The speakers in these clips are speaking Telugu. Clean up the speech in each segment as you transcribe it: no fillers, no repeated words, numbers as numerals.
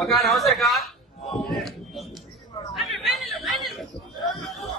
అక్క నమస్తే అక్క.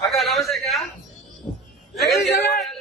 అక్క నమస్తే అక్క. జగన్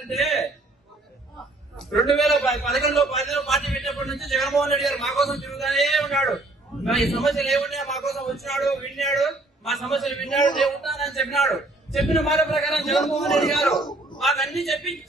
అంటే 2011లో పార్టీ పెట్టినప్పటి నుంచి జగన్మోహన్ రెడ్డి గారు మా కోసం తిరుగుతానే ఉన్నాడు. ఈ సమస్యలు ఏమున్నాయో మా కోసం వచ్చినాడు, విన్నాడు, మా సమస్యలు విన్నాడు, నేను ఉంటానని చెప్పినాడు. చెప్పిన మాట ప్రకారం జగన్మోహన్ రెడ్డి గారు మాకు అన్ని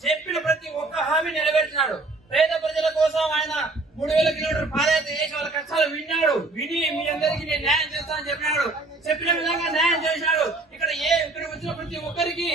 చెప్పిన ప్రతి ఒక్క హామీ నెరవేర్చినాడు. పేద ప్రజల కోసం ఆయన 3000 కిలోమీటర్ పాదయాత్ర చేసి వాళ్ళ కష్టాలు విని మీ అందరికీ నేను న్యాయం చేస్తానని చెప్పినాడు. చెప్పిన విధంగా న్యాయం చేసినాడు. ఇక్కడ వచ్చిన ప్రతి ఒక్కరికి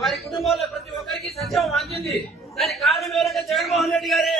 వారి కుటుంబాల్లో ప్రతి ఒక్కరికి సత్యం అందింది. దానికి కారణం ఎవరంటే జగన్మోహన్ రెడ్డి గారే.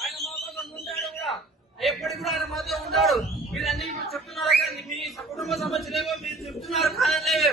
ఆయన మా కోసం ఉంటాడు కూడా, ఎప్పటికి కూడా ఆయన మాతో ఉంటాడు. మీరన్నీ చెప్తున్నారు కానీ మీ కుటుంబ సమస్యలేవో మీరు చెప్తున్నారు కాదలేవే.